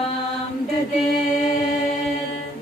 from the dead.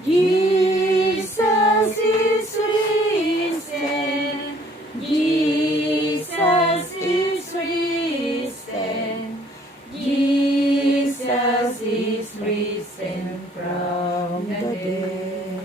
Jesus is risen. Jesus is risen. Jesus is risen from the dead.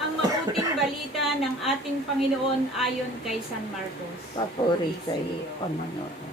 Ang mabuting balita ng ating Panginoon ayon kay San Marcos. Papuri sa iyo, Panginoon.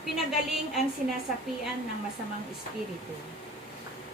Pinagaling ang sinasapian ng masamang espiritu.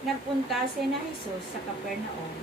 Nagpunta si na Jesus sa Capernaum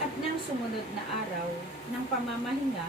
at nang sumunod na araw ng pamamahinga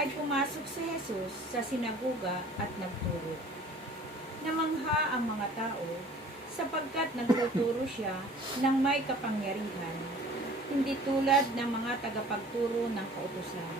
ay pumasok si Jesus sa sinagoga at nagturo. Namangha ang mga tao sapagkat nagtuturo siya ng may kapangyarihan, hindi tulad ng mga tagapagturo ng kautusan.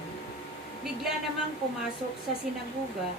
Bigla namang pumasok sa sinagoga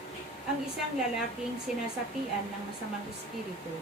ang isang lalaking sinasapian ng masamang espiritu.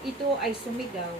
Ito ay sumigaw,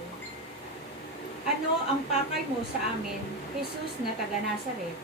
"Ano ang pakay mo sa amin, Jesus na taga Nazaret?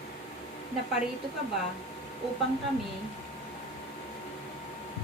Naparito ka ba upang kami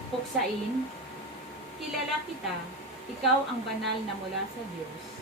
puksain? Kilala kita, ikaw ang banal na mula sa Diyos."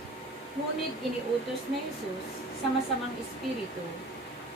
Ngunit iniutos na Jesus sa masamang espiritu,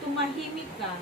"Tumahimik ka,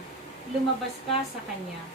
lumabas ka sa kanya."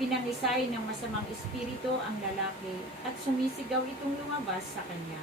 Pinangisay ng masamang espiritu ang lalaki at sumisigaw itong lumabas sa kanya.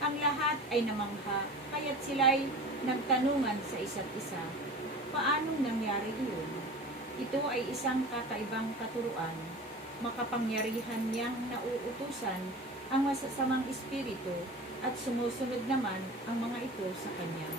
Ang lahat ay namangha, kaya't sila'y nagtanungan sa isa't isa, paanong nangyari iyon? Ito ay isang kakaibang katuruan. Makapangyarihan niyang nauutusan ang masasamang espiritu at sumusunod naman ang mga ito sa kanya.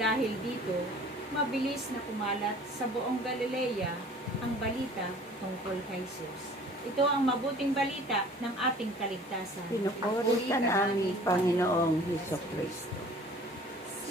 Dahil dito, mabilis na kumalat sa buong Galilea ang balita tungkol kay Jesus. Ito ang mabuting balita ng ating kaligtasan. Pinupuri ka namin, Panginoong Hesukristo.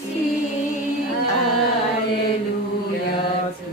Sing Alleluia to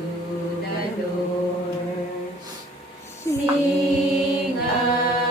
the Lord. Sing Alleluia.